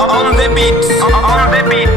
On the beat. On the beat.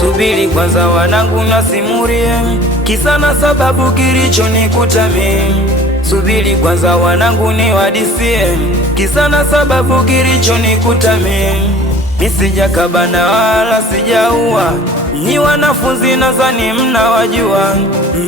Subiri kwanza wanangu nasimulie, kisa na sababu kilichonikuta mimi. Subiri kwanza wanangu niwadisie, kisa na sababu kilichonikuta mimi. Nisijakabana wala sijaua, ni wanafunzi nadhani mnawajua.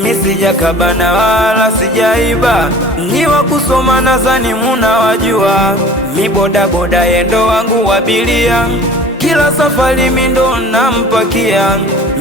Nisijakabana wala sijaiba, ni wakusoma nadhani mnawajua. Mi boda boda yendo wangu abiria, kila safari mi ndo nampakia.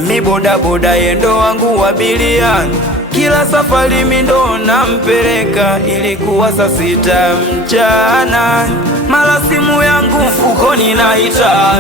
Mi boda boda yendo wangu abiria, kila safari mi ndo nampeleka. Ilikuwa saa 6 mchana, mara simu yangu mfukoni naita,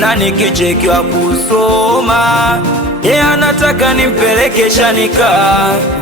na nikichekiwa kusoma anataka nimpeleke Chanika.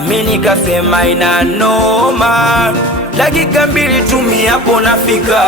Mi nikasema ina noma, dakika 2 tu mi hapo nafika.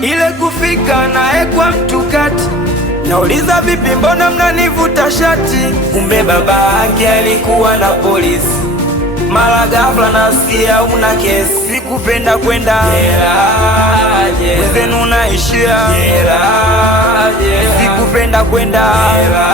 Ile kufika naye kwa mtu kati, nauliza vipi mbona mnanivuta shati? Kumbe baba yake alikuwa na polisi. Mara ghafla nasikia una kesi. Sikupenda kwenda jela, wenzenu naishia jela. Sikupenda kwenda jela,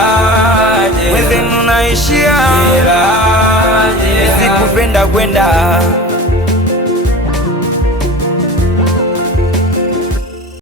wenzenu naishia jela. Sikupenda kwenda